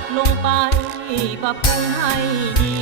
ดลงไปปรับปรุงให้ดี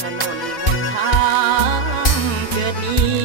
ถนนหนทางเกิดนี้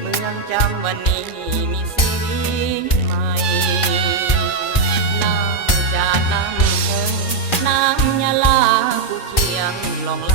เมืองจำวันนี้มีสีใหม่น้ำจาดน้ำเพิงน้ำยาลาผู้เคียงลองไหล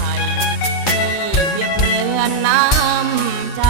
นี่เปรียบเหมือนน้ำใจ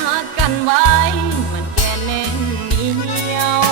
หักกันไว้มันแก่แน่นเหนียว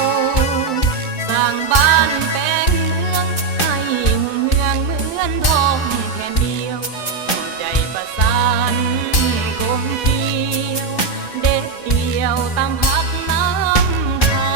สร้างบ้านแปลงเมืองให้หุ่งเฮืองเหมือนทองแผ่นเดียวใจประสานกลมเกลียวเด็ดเดียวตามพักน้ำพา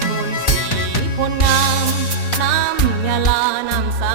โนสีพลงามน้ำยาลาน้ำสา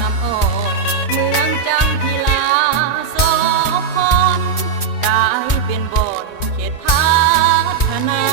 น้ำอ่อนเมืองจังพิลาโสพรกลายเป็นบ่อนเขตพัฒนา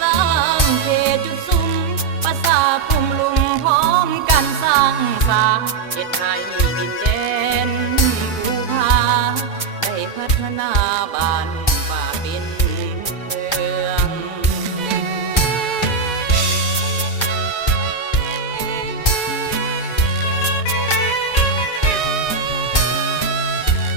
สร้างเขตจุดซุ่มประสาปุ่มลุมพร้อมกันสร้างสาเขตให้ดินแดนภูผาได้พัฒนาบ้านป่าเป็นเมือง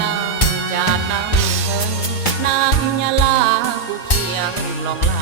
น้ำจาดน้ำเพิงน้ำยาลาผู้เคียงลองไหล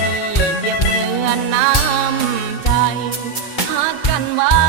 นี่เปรียบเหมือนน้ำใจหักกันไว้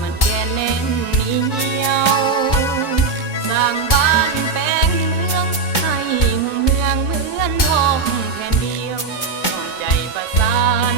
มันแก่แน่นเหนียวสร้างบ้านแปลงเมืองให้หุ่งเฮืองเหมือนทองแผ่นเดียวต้องใจประสาน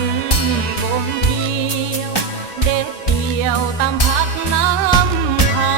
กลมเกลียวเด็ดเดียวตามพักน้ำพา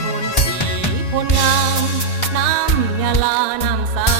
โนสีพลงามน้ำยาลาน้ำสา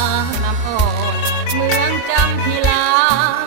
น้ำอ่อนเมืองจำพิลา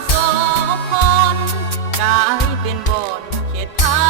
โสพรกลายเป็นบ่อนเขตพั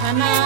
ฒนา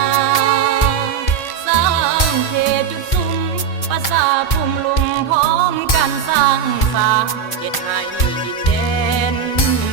สร้างเขตจุดซุ่มประสาปุ่มลุมพร้อมกันสร้างสาเขตให้ดินแดน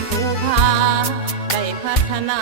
ภูผาได้พัฒนา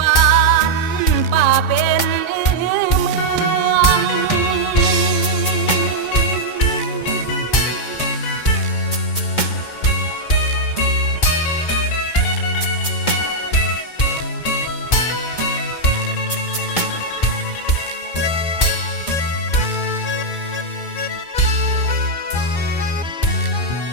บ้านป่าเป็น